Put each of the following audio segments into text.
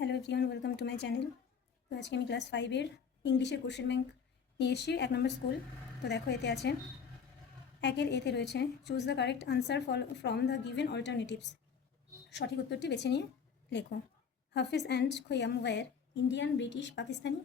Hello everyone, welcome to my channel. তো আজকে আমি ক্লাস 5-এর ইংলিশের কোশ্চেন ব্যাংক নিয়ে এসেছি, 1 নম্বর স্কুল। তো দেখো, এতে আছে এতে রয়েছে choose the correct answer from the given alternatives. সঠিক উত্তরটি বেছে নিয়ে লেখো। Hafiz and Khayyam were Indian, British, Pakistani,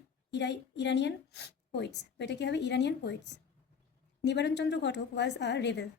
Iranian poets. তো এটা কী হবে? Iranian poets. Nibaranchandra Ghatak was a rebel.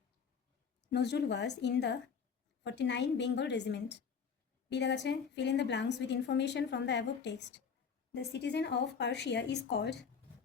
Nazrul was in the 49 Bengal regiment. বিদাগ আছে fill in the blanks with information from the above text. The citizen of Persia is called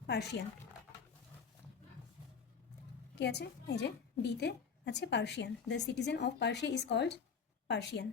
Persian. কি আছে? এই যে বিতে আছে Persian. The citizen of Persia is called Persian.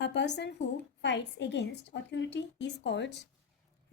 A person who fights against authority is called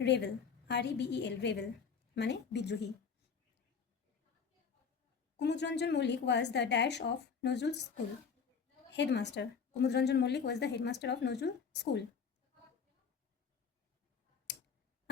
rebel. R-E-B-E-L, rebel মানে বিদ্রোহী। Kumudranjan Mallick was the dash of Nazrul school. Headmaster. Kumudranjan Mallick was the headmaster of Nazrul school.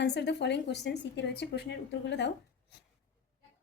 Answer the following question. সিতে রয়েছে প্রশ্নের উত্তরগুলো দাও।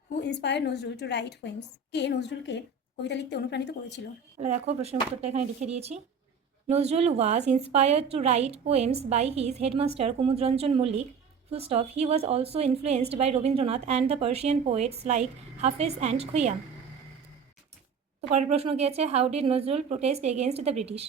Who inspire Nazrul to write poems? কে নজরুলকে কবিতা লিখতে অনুপ্রাণিত করেছিল? তাহলে দেখো, প্রশ্নের উত্তরটা এখানে লিখে দিয়েছি। Nazrul was inspired to write poems by his headmaster Kumudranjan Mallik. Full stop. He was also influenced by Rabindranath and the Persian poets like Hafez and Khayyam. তো পরের প্রশ্ন কি আছে? How did Nazrul protest against the British?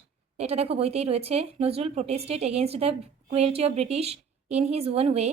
এটা দেখো বইতেই রয়েছে। Nazrul protested against the cruelty of British in his own way.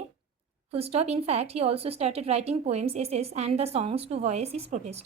Full stop. In fact, he also started writing poems, essays and the songs to voice his protest.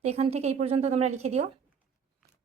তো এখান থেকে এই পর্যন্ত তোমরা লিখে দিও।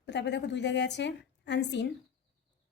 তো তারপরে দেখো দুই জায়গায় আছে আনসিন।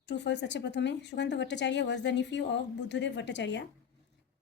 ট্রু ফলস আছে প্রথমে। Sukanta Bhattacharya was the nephew of Buddhadeb Bhattacharya.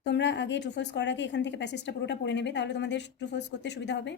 তোমরা আগে ট্রু ফলস করার আগে এখান থেকে প্যাসেজটা পুরোটা পড়ে নেবে, তাহলে তোমাদের ট্রু ফলস করতে সুবিধা হবে।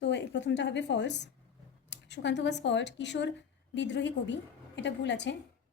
তো প্রথমটা হবে ফলস। সুকান্ত ওয়াজ কল্ড কিশোর বিদ্রোহী কবি। এটা ভুল আছে,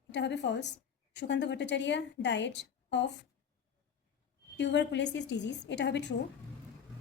এটা হবে false. Sukanta Bhattacharya died of tuberculosis disease, এটা হবে true.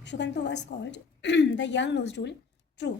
Sukanta was called the young Nazrul, true.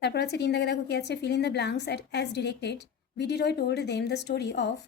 তারপর আছে 3 দাগে দেখো কি আছে? fill in the blanks as directed. BD Roy told them the story of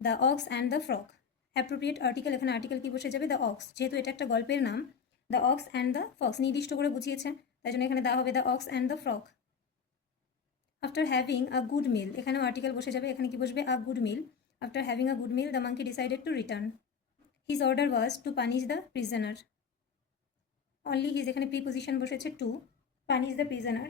the ox and the frog. appropriate article, এখানে article কি বসে যাবে? the ox, যেহেতু এটা একটা গল্পের নাম। the ox and the fox নির্দিষ্ট করে বুঝিয়েছে, তাই জন্য এখানে দেওয়া হবে the ox and the frog. after having a good meal, এখানেও আর্টিকেল বসে যাবে, এখানে কি বসবে? a good meal. After having a good meal, the monkey decided to return. His order was to punish the prisoner. Only his, এখানে preposition বসেছে to punish the prisoner.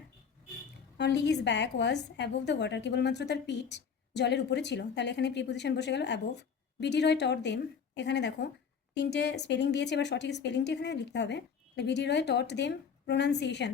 Only his back was above the water, কেবলমাত্র তার পিঠ জলের উপরে ছিল, তাহলে এখানে preposition বসে গেল above. বিডি রয় taught them, এখানে দেখো তিনটে স্পেলিং দিয়েছে, এবার সঠিক স্পেলিংটি এখানে লিখতে হবে। বিডি রয় taught them pronunciation,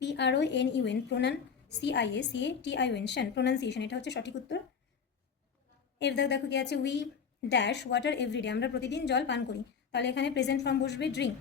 PRONUN, pronoun CIACATION, pronunciation, এটা হচ্ছে সঠিক উত্তর। এর দেখো কি আছে? উই ড্যাশ ওয়াটার এভরিডে, আমরা প্রতিদিন জল পান করি, তাহলে এখানে প্রেজেন্ট ফর্ম বসবে drink.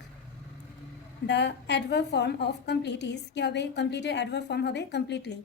The adverb form of complete is, কী হবে? কমপ্লিটের অ্যাডভার্ব ফর্ম হবে কমপ্লিটলি।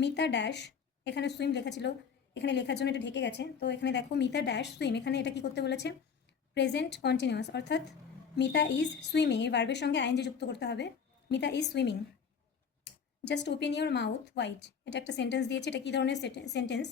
মিতা ড্যাশ, এখানে সুইম লেখা ছিল, এখানে লেখার জন্য এটা ঢেকে গেছে, তো এখানে দেখো মিতা ড্যাশ সুইম, এখানে এটা কি করতে বলেছে? প্রেজেন্ট কন্টিনিউয়াস, অর্থাৎ মিতা ইজ সুইমিং, এই ভার্বের সঙ্গে আইএনজি যুক্ত করতে হবে। Mita is swimming. Just open your mouth wide, এটা একটা সেন্টেন্স দিয়েছে, এটা কী ধরনের সেন্টেন্স?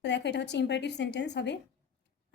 তো দেখো, এটা হচ্ছে ইম্পারেটিভ সেন্টেন্স হবে।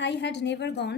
I had never gone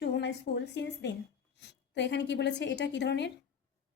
to my school since then. তো এখানে কি বলেছে? এটা কি ধরনের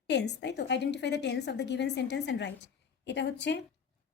টেন্স, তাই তো? Identify the tense of the given sentence and right. এটা হচ্ছে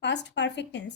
পাস্ট পারফেক্ট টেন্স,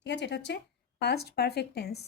ঠিক আছে? এটা হচ্ছে পাস্ট পারফেক্ট টেন্স।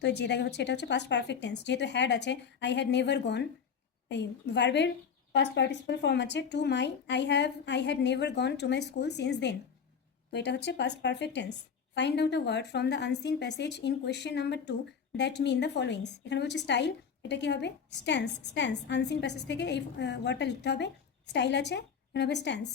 তো যে দাগে হচ্ছে, এটা হচ্ছে পাস্ট পারফেক্ট টেন্স, যেহেতু হ্যাড আছে, আই হ্যাড নেভার গন, এই ভার্বের পাস্ট পার্টিসিপাল ফর্ম আছে to my, I had never gone to my school since then, তো এটা হচ্ছে past perfect tense. Find out a word from the unseen passage in question number 2 that mean the followings. এখানে বলছে style, এটা কি হবে? Stance. Unseen passage থেকে এই ওয়ার্ডটা লিখতে হবে। স্টাইল আছে, এখানে হবে স্ট্যান্স।